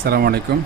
আসসালামু আলাইকুম।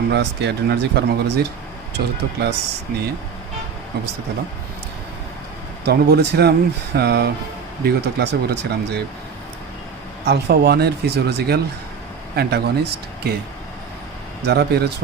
আমরা আজকে অ্যাড্রেনার্জিক ফার্মাকোলজির চতুর্থ ক্লাস নিয়ে উপস্থিত হলাম। তো আমরা বলেছিলাম, বিগত ক্লাসে বলেছিলাম যে আলফা 1-এর ফিজিওলজিক্যাল অ্যান্টাগনিস্ট কে। যারা পেরেছ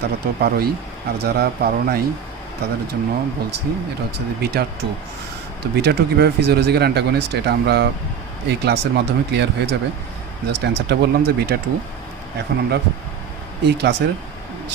তারা তো পারোই, আর যারা পারো নাই তাদের জন্য বলছি, এটা হচ্ছে যে বিটা 2। তো বিটা 2 কীভাবে ফিজিওলজিক্যাল অ্যান্টাগনিস্ট, এটা আমরা এই ক্লাসের মাধ্যমে ক্লিয়ার হয়ে যাবে। জাস্ট অ্যান্সারটা বললাম যে বিটা 2। এখন আমরা এই ক্লাসের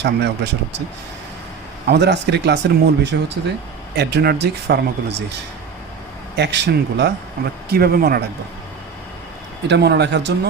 সামনে অগ্রসর হচ্ছি। আমাদের আজকের এই ক্লাসের মূল বিষয় হচ্ছে যে অ্যাড্রেনার্জিক ফার্মাকোলজির অ্যাকশনগুলা আমরা কীভাবে মনে রাখবো। এটা মনে রাখার জন্য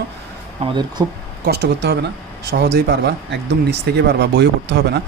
আমাদের খুব কষ্ট করতে হবে না, সহজেই পারবা, একদম নিচ থেকে পারবা, বইও পড়তে হবে না।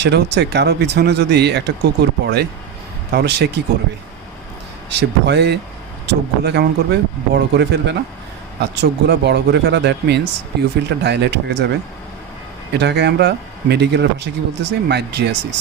সেটা হচ্ছে কারো পিছনে যদি একটা কুকুর পড়ে তাহলে সে কী করবে? সে ভয়ে চোখগুলো কেমন করবে? বড় করে ফেলবে না? আর চোখগুলো বড় করে ফেলা, দ্যাট মিন্স পিউপিলটা ডাইলেট হয়ে যাবে। এটাকে আমরা মেডিকেলের ভাষায় কী বলতেছি? মাইড্রিয়াসিস।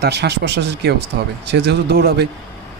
তার শ্বাস প্রশ্বাসের কী অবস্থা হবে? সে যেহেতু দৌড়াবে,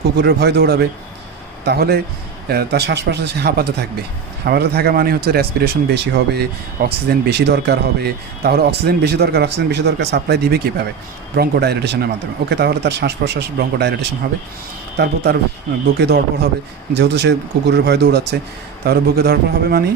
কুকুরের ভয় দৌড়াবে, তাহলে তার শ্বাস প্রশ্বাসে হাঁপাতে থাকবে। হাঁপাতে থাকা মানে হচ্ছে রেসপিরেশন বেশি হবে, অক্সিজেন বেশি দরকার হবে। তাহলে অক্সিজেন বেশি দরকার সাপ্লাই দিবে কীভাবে? ব্রঙ্কোডাইলেটেশনের মাধ্যমে। ওকে, তাহলে তার শ্বাস প্রশ্বাস ব্রঙ্কোডাইলেটেশন হবে। তারপর তার বুকে ধড়ফড় হবে, যেহেতু সে কুকুরের ভয় দৌড়াচ্ছে, তাহলে বুকে ধড়ফড় হবে মানে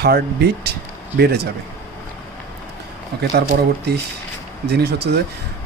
হার্টবিট বেড়ে যাবে। ওকে, তার পরবর্তী জিনিস হচ্ছে যে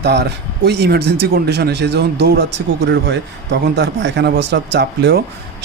তার ওই ইমার্জেন্সি কন্ডিশনে সে যখন দৌড়াচ্ছে কুকুরের ভয়ে, তখন তার পায়খানা প্রস্রাব চাপলেও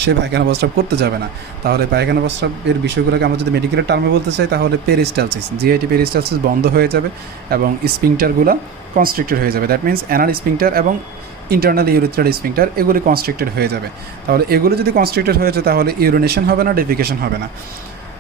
সে পায়খানা প্রস্রাব করতে যাবে না। তাহলে পায়খানা প্রস্রাবের বিষয়গুলোকে আমরা যদি মেডিকেলের টার্মে বলতে চাই, তাহলে পেরিস্টালসিস, জিআইটি পেরিস্টালসিস বন্ধ হয়ে যাবে এবং স্পিংটারগুলো কনস্ট্রিক্টেড হয়ে যাবে। দ্যাট মিন্স অ্যানাল স্পিংটার এবং ইন্টারনাল ইউরিথ্রাল স্পিংটার এগুলি কনস্ট্রিক্টেড হয়ে যাবে। তাহলে এগুলো যদি কনস্ট্রিক্টেড হয়ে যায় তাহলে ইউরিনেশন হবে না, ডেফিকেশন হবে না।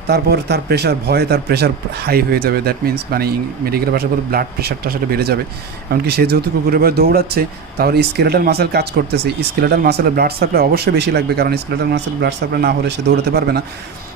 তারপর তার প্রেশার, ভয়ে তার প্রেশার হাই হয়ে যাবে। দ্যাট মিন্স মানে মেডিকেল ভাষা বলে ব্লাড প্রেশারটা সেটা বেড়ে যাবে। এমনকি সে যেহেতু কুকুরের ভয়ে দৌড়াচ্ছে, তাহলে স্কেলেটাল মাসেল কাজ করতেছে, স্কেলেটাল মাসেলের ব্লাড সাপ্লাই অবশ্যই বেশি লাগবে, কারণ স্কেলেটাল মাসেল ব্লাড সাপ্লাই না হলে সে দৌড়াতে পারবে না।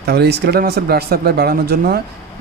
তাহলে স্কেলেটাল মাসেল ব্লাড সাপ্লাই বাড়ানোর জন্য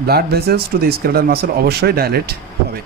blood vessels to the skeletal muscle অবশ্যই ডাইলেট হবে,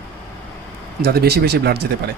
যাতে বেশি বেশি ব্লাড যেতে পারে।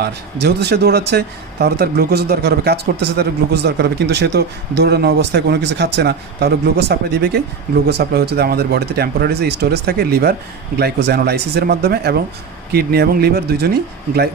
আর যেহেতু সে দৌড়াচ্ছে, তাহলে তার গ্লুকোজের দরকার হবে, কাজ করতেছে, তার গ্লুকোজ দরকার হবে, কিন্তু সে তো দৌড়ানো অবস্থায় কোনো কিছু খাচ্ছে না। তাহলে গ্লুকোজ সাপ্লাই দিবে কে? গ্লুকোজ সাপ্লাই হচ্ছে যে আমাদের বডিতে টেম্পোরারি যে স্টোরেজ থাকে লিভার গ্লাইকোজেনোলাইসিসের মাধ্যমে, এবং কিডনি এবং লিভার দুইজনই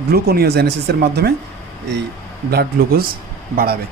গ্লুকোনিওজেনেসিসের মাধ্যমে এই ব্লাড গ্লুকোজ বাড়াবে।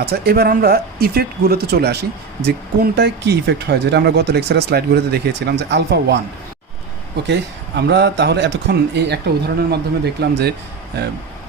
আচ্ছা, এবার আমরা ইফেক্টগুলোতে চলে আসি, যে কোনটায় কী ইফেক্ট হয়, যেটা আমরা গত লেকচারের স্লাইডগুলোতে দেখিয়েছিলাম, যে আলফা 1। ওকে, আমরা তাহলে এতক্ষণ এই একটা উদাহরণের মাধ্যমে দেখলাম যে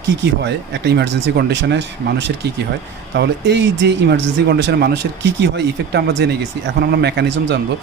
কি হয় একটা ইমার্জেন্সি কন্ডিশনে মানুষের কি হয়। তাহলে এই যে ইমার্জেন্সি কন্ডিশনে মানুষের কি হয় ইফেক্টটা আমরা জেনে গেছি। এখন আমরা মেকানিজম জানবো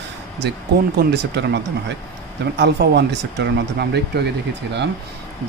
যে কোন কোন রিসেপ্টরের মাধ্যমে হয়। যেমন আলফা 1 রিসেপ্টরের মাধ্যমে আমরা একটু আগে দেখেছিলাম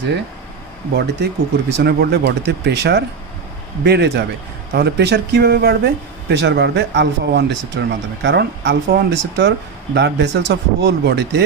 যে বডিতে কুকুর পিছনে পড়লে বডিতে প্রেশার বেড়ে যাবে। তাহলে প্রেশার কীভাবে বাড়বে? প্রেশার বাড়বে আলফা 1 রিসেপ্টরের মাধ্যমে, কারণ alpha 1 receptor blood vessels of whole বডিতে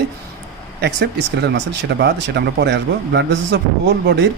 এক্সেপ্ট স্কেলেটাল মাসেল, সেটা আমরা পরে আসবো। ব্লাড ভেসেলস অফ হোল বডির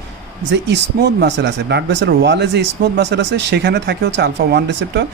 যে স্মুথ মাসেল আছে, ব্লাড ভেসেলের ওয়ালে যে স্মুথ মাসেল আছে, সেখানে থাকে হচ্ছে আলফা 1 রিসেপ্টর।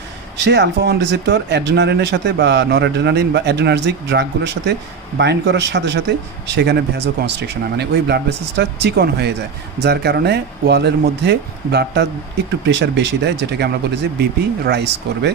সেই আলফা 1 রিসেপ্টর অ্যাড্রেনালিনের সাথে বা নর-অ্যাড্রেনালিন বা অ্যাড্রেনার্জিক ড্রাগগুলোর সাথে বাইন্ড করার সাথে সাথে সেখানে ভ্যাসো কনস্ট্রিকশন হয়, মানে ওই ব্লাড ভেসেলসটা চিকন হয়ে যায়, যার কারণে ওয়ালের মধ্যে ব্লাডটা একটু প্রেশার বেশি দেয়, যেটাকে আমরা বলি যে বিপি রাইজ করবে।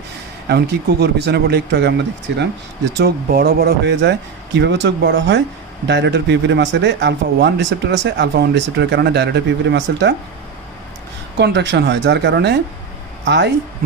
এমনকি কুকুর পিছনে পড়লে একটু আগে আমরা দেখছিলাম যে চোখ বড় বড় হয়ে যায়। কীভাবে চোখ বড় হয়? ডাইলেটর পিউপিলি মাসেলে আলফা 1 রিসেপ্টর আছে, আলফা 1 রিসেপ্টরের কারণে ডাইলেটর পিউপিলি মাসেলটা কন্ট্রাকশন হয়, যার কারণে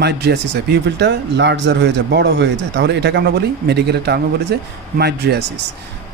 মাইড্রিয়াসিস হয়, পিউপিলটা লার্জার হয়ে যায়, বড় হয়ে যায়। তাহলে এটাকে আমরা বলি মেডিকেলের টার্মে বলি যে মাইড্রিয়াসিস।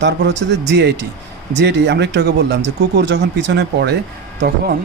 তারপর হচ্ছে যে জিআইটি আমরা একটু আগে বললাম যে কুকুর যখন পিছনে পড়ে তখন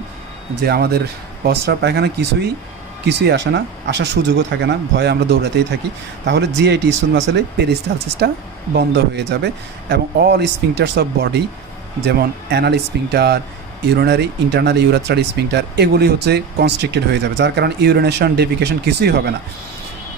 যে আমাদের প্রস্রাব পায়খানা কিছুই আসে না, আসার সুযোগও থাকে না, ভয়ে আমরা দৌড়াতেই থাকি। তাহলে জিআইটি স্মুথ মাসেলে পেরিস্টালসিসটা বন্ধ হয়ে যাবে এবং অল স্পিংটার্স অফ বডি, যেমন anal sphincter, urinary internal urethral sphincter, এগুলি হচ্ছে কনস্ট্রিক্টেড হয়ে যাবে, যার কারণে ইউরিনেশন ডেফিকেশন কিছুই হবে না।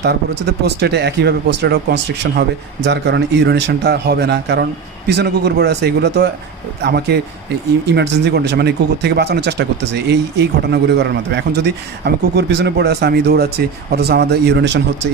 তারপর হচ্ছে যে প্রোস্টেটে একইভাবে প্রোস্টেটও কনস্ট্রিকশন হবে, যার কারণে ইউরিনেশনটা হবে না, কারণ পিছনে কুকুর পড়ে আছে, এগুলো তো আমাকে ইমার্জেন্সি কন্ডিশন, মানে কুকুর থেকে বাঁচানোর চেষ্টা করতেছে এই ঘটনাগুলি করার মাধ্যমে। এখন যদি আমি কুকুর পিছনে পড়ে আছে, আমি দৌড়াচ্ছি, অথচ আমাদের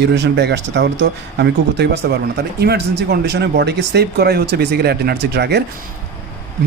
ইউরিনেশন ব্যাগ আসছে, তাহলে তো আমি কুকুর থেকে বাঁচতে পারবো না। তাহলে ইমার্জেন্সি কন্ডিশনে বডিকে সেভ করাই হচ্ছে বেসিক্যালি অ্যাড্রেনার্জিক ড্রাগের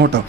মোটো।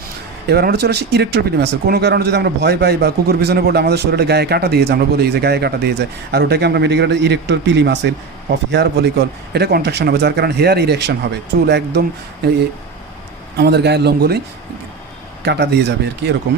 এবার আমরা চলে আসি ইরেক্টোপিলি মাসেল। কোনো কারণে যদি আমরা ভয় পাই বা কুকুর পিছনে পড়লে আমাদের শরীরে গায়ে কাটা দিয়ে যায়, আমরা বলি যে গায়ে কাটা দিয়ে যায়, আর ওটাকে আমরা মেডিকেলে ইরেক্টোপিলি মাসেল অফ হেয়ার ফলিকল, এটা কন্ট্রাকশন হবে, যার কারণে হেয়ার ইরেকশন হবে, চুল একদম আমাদের গায়ের লোমগুলি কাটা দিয়ে যাবে আর কি, এরকম।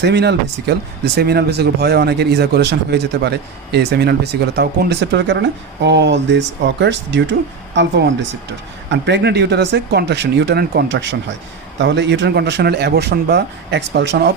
সেমিনাল ভেসিকল, যে সেমিনাল ভেসিকল ভয়ে অনেকের ইজাকুলেশন হয়ে যেতে পারে এই সেমিনাল ভেসিকলে, তাও কোন রিসেপ্টরের কারণে? All this occurs due to alpha 1 receptor. আর প্রেগনেন্ট ইউটারাসে কন্ট্রাকশন, ইউটারাইন কন্ট্রাকশন হয়, তাহলে ইউটারাইন কন্ট্রাকশন হলে অ্যাবর্শন বা expulsion of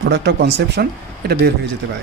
product of conception এটা বের হয়ে যেতে পারে।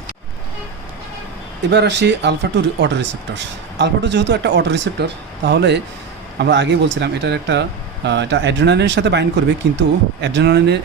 এবার আসি আলফা 2 অটো রিসেপ্টর। আলফা 2 যেহেতু একটা অটো রিসেপ্টর, তাহলে আমরা আগেই বলছিলাম এটার একটা এটা অ্যাড্রেনালিনের সাথে বাইন্ড করবে, কিন্তু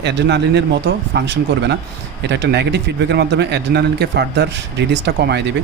অ্যাড্রেনালিনের মতো ফাংশন করবে না। এটা একটা নেগেটিভ ফিডব্যাকের মাধ্যমে অ্যাড্রেনালিনকে ফার্দার রিলিজটা কমায় দেবে।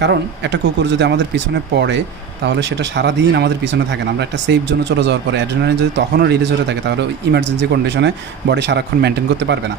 কারণ একটা কুকুর যদি আমাদের পিছনে পড়ে, তাহলে সেটা সারাদিন আমাদের পিছনে থাকে না। আমরা একটা সেফ জোনে চলে যাওয়ার পরে অ্যাড্রেনালিন যদি তখনও রিলিজ হতে থাকে, তাহলে ইমার্জেন্সি কন্ডিশনে বডি সারাক্ষণ মেনটেন করতে পারবে না।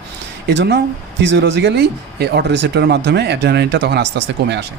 এই জন্য ফিজিওলজিক্যালি এই অটো রিসেপ্টরের মাধ্যমে অ্যাড্রেনালিনটা তখন আস্তে আস্তে কমে আসে।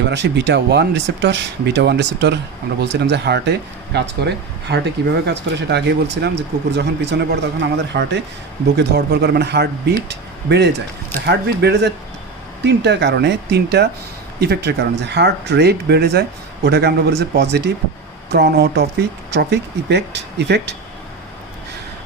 এবার আসি বিটা 1 রিসেপ্টর। বিটা 1 রিসেপ্টর আমরা বলছিলাম যে হার্টে কাজ করে। হার্টে কীভাবে কাজ করে সেটা আগেই বলছিলাম, যে কুকুর যখন পিছনে পড়ে তখন আমাদের হার্টে বুকে ধড়ফড় করে, মানে হার্টবিট বেড়ে যায়। হার্টবিট বেড়ে যায় তিনটা কারণে, তিনটা ইফেক্টের কারণে। যে হার্ট রেট বেড়ে যায়, ওটাকে আমরা বলি যে positive tropic effect.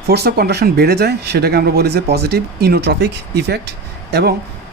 Force of conduction বেড়ে যায়, সেটাকে আমরা বলি যে পজিটিভ ইনোট্রপিক ইফেক্ট। এবং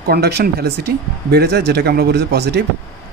কন্ডাকশন ভ্যালোসিটি বেড়ে যায়, যেটাকে আমরা বলি যে positive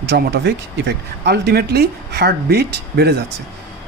dromotropic effect. Ultimately heartbeat বেড়ে যাচ্ছে,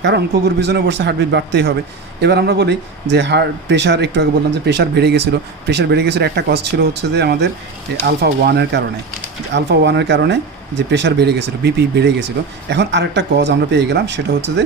কারণ কুকুর পিছনে বসে হার্টবিট বাড়তেই হবে। এবার আমরা বলি যে প্রেশার, একটু আগে বললাম যে প্রেশার বেড়ে গেছিলো। একটা কজ ছিল হচ্ছে যে আমাদের আলফা 1-এর কারণে, যে প্রেশার বেড়ে গেছিলো, বিপি বেড়ে গেছিলো। এখন আরেকটা কজ আমরা পেয়ে গেলাম, সেটা হচ্ছে যে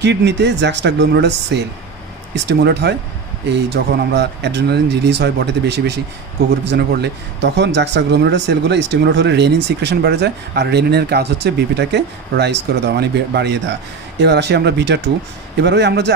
কিডনিতে জাক্সটাগ্লোমেরুলাস সেল স্টিমুলেট হয়। এই যখন আমরা অ্যাড্রেনালিন রিলিজ হয় বডিতে বেশি বেশি কুকুর পিছনে পড়লে, তখন জাক্সটাগ্লোমেরুলাস সেলগুলো স্টিমুলেট হলে রেনিন সিক্রেশন বেড়ে যায়। আর রেনিনের কাজ হচ্ছে বিপিটাকে রাইজ করে দেওয়া, মানে বাড়িয়ে দেওয়া। এবার আসি আমরা বিটা 2। এবার ওই আমরা যে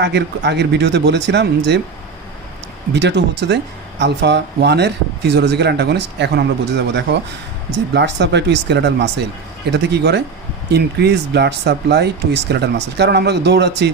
আগের ভিডিওতে বলেছিলাম যে বিটা 2 হচ্ছে যে আলফা 1-এর ফিজিওলজিক্যাল অ্যান্টাগনিস্ট। এখন আমরা বুঝে যাবো, দেখো যে blood supply two skeletal muscle, এটাতে কী করে? Increase blood supply two skeletal muscle. কারণ আমরা দৌড়াচ্ছি,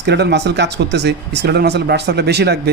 স্কেলেটাল মাসেল কাজ করতেছে, স্কেলেটাল মাসেল ব্লাড সাপ্লাই বেশি লাগবে,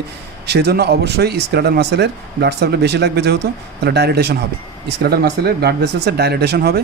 সেই জন্য অবশ্যই স্কেলেটাল মাসেলের ব্লাড সাপ্লাই বেশি লাগবে, যেহেতু তাহলে ডাইলেটেশন হবে, স্কেলেটাল মাসেলের ব্লাড ভেসেলসের ডাইলেটেশন হবে।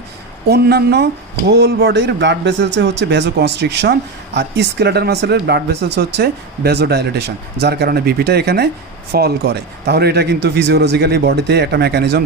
অন্যান্য হোল বডির ব্লাড ভেসেলসে হচ্ছে ভ্যাজো কনস্ট্রিকশন, আর স্কেলেটাল মাসেলের ব্লাড ভেসেলস হচ্ছে ভ্যাজো ডাইলেটেশন, যার কারণে বিপিটা এখানে ফল করে। তাহলে এটা কিন্তু ফিজিওলজিক্যালি বডিতে একটা মেকানিজম,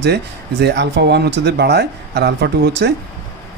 যে আলফা 1 হচ্ছে যে বাড়ায় আর আলফা 2 হচ্ছে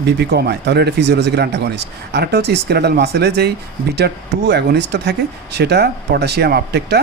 বিপি কমায়, তাহলে এটা ফিজিওলজিক্যাল অ্যান্টাগনিস্ট। আরেকটা হচ্ছে স্কেলেটাল মাসেলে যেই বিটা 2 অ্যাগনিস্টটা থাকে, সেটা পটাশিয়াম আপটেকটা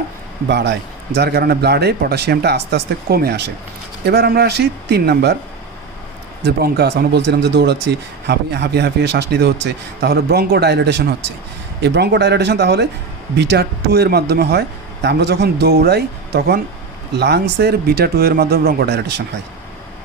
বাড়ায়, যার কারণে ব্লাডে পটাশিয়ামটা আস্তে আস্তে কমে আসে। এবার আমরা আসি 3 নাম্বার, যে ব্রঙ্কাস। আমরা বলছিলাম যে দৌড়াচ্ছি, হাঁপিয়ে শ্বাস নিতে হচ্ছে, তাহলে ব্রঙ্কো ডাইলেটেশন হচ্ছে। এই ব্রঙ্কো ডাইলেটেশন তাহলে বিটা 2 এর মাধ্যমে হয়। তা আমরা যখন দৌড়াই তখন লাংসের বিটা 2 এর মাধ্যমে ব্রঙ্কো ডাইলেটেশন হয়।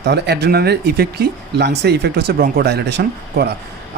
তাহলে অ্যাড্রেনালিনের ইফেক্ট কি? লাংসের ইফেক্ট হচ্ছে ব্রঙ্কো ডাইলেটেশন করা।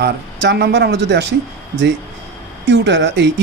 আর 4 নাম্বার আমরা যদি আসি, যে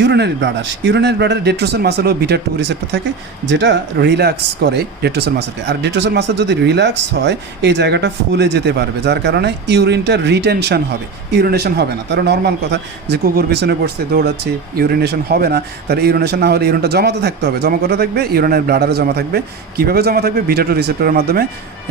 ইউরিনারি ব্লাডার ডেট্রোসাল মাসেলও বিটা 2 রিসেপ্টর থাকে, যেটা রিল্যাক্স করে ডেট্রোসাল মাসেলকে। আর ডেট্রোসাল মাসেল যদি রিল্যাক্স হয়, এই জায়গাটা ফুলে যেতে পারবে, যার কারণে ইউরিনটা রিটেনশন হবে, ইউরিনেশন হবে না। তাহলে নর্মাল কথা, যে কুকুর পিছনে পড়ছে, দৌড়াচ্ছি, ইউরিনেশন হবে না। তাহলে ইউরিনেশন না হলে ইউরিনটা জমাতে থাকতে হবে, জমা করে থাকবে, ইউরিনারি ব্লাডারে জমা থাকবে। কীভাবে জমা থাকবে? বিটা 2 রিসেপ্টরের মাধ্যমে,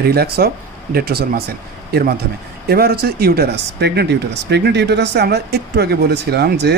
রিল্যাক্স অফ ডেট্রোসাল মাসেল এর মাধ্যমে। এবার হচ্ছে ইউটেরাস, প্রেগনেন্ট ইউটেরাসে আমরা একটু আগে বলেছিলাম যে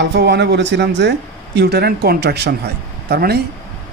আলফা 1-এ বলেছিলাম যে ইউটেরাইন কন্ট্রাকশন হয়, তার মানে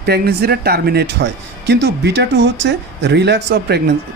প্রেগনেন্সিটা টার্মিনেট হয়। কিন্তু বিটা 2 হচ্ছে রিল্যাক্স অফ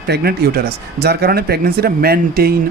প্রেগনেন্ট ইউটেরাস, যার কারণে প্রেগনেন্সিটা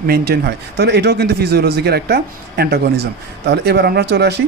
মেনটেন হয়। তাহলে এটাও কিন্তু ফিজিওলজিক্যাল একটা অ্যান্টাগনিজম। তাহলে এবার আমরা চলে আসি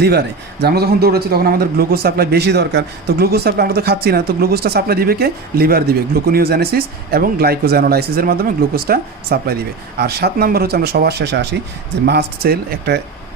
লিভারে। যে আমরা যখন দৌড়াচ্ছি তখন আমাদের গ্লুকোজ সাপ্লাই বেশি দরকার, তো গ্লুকোজ সাপ্লাই আমরা তো খাচ্ছি না, তো গ্লুকোজটা সাপ্লাই দিবে কে? লিভার দিবে, গ্লুকোনিওজেনেসিস এবং গ্লাইকোজেনোলাইসিসের মাধ্যমে গ্লুকোজটা সাপ্লাই দিবে। আর 7 নাম্বার হচ্ছে, আমরা সবার শেষে আসি, যে মাস্ট সেল,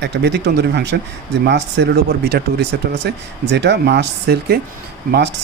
একটা ব্যতিক্রমধর্মী ফাংশন, যে মাস্ট সেলের উপর বিটা 2 রিসেপ্টর আছে, যেটা মাস্ট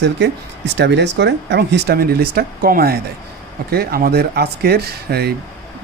সেলকে স্ট্যাবিলাইজ করে এবং হিস্টামিন রিলিজটা কমায় দেয়। ওকে, আমাদের আজকের এই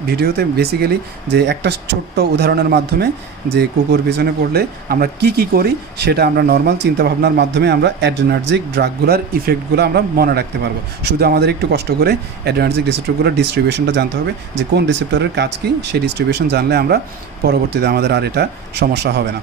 ভিডিওতে বেসিক্যালি যে একটা ছোট্ট উদাহরণের মাধ্যমে, যে কুকুর পিছনে পড়লে আমরা কি করি, সেটা আমরা নর্মাল চিন্তাভাবনার মাধ্যমে আমরা অ্যাড্রেনার্জিক ড্রাগগুলোর ইফেক্টগুলো আমরা মনে রাখতে পারবো। শুধু আমাদের একটু কষ্ট করে অ্যাড্রেনার্জিক রিসেপ্টরগুলোর ডিস্ট্রিবিউশনটা জানতে হবে, যে কোন রিসেপ্টরের কাজ কী, সেই ডিস্ট্রিবিউশন জানলে আমরা পরবর্তীতে আমাদের আর এটা সমস্যা হবে না।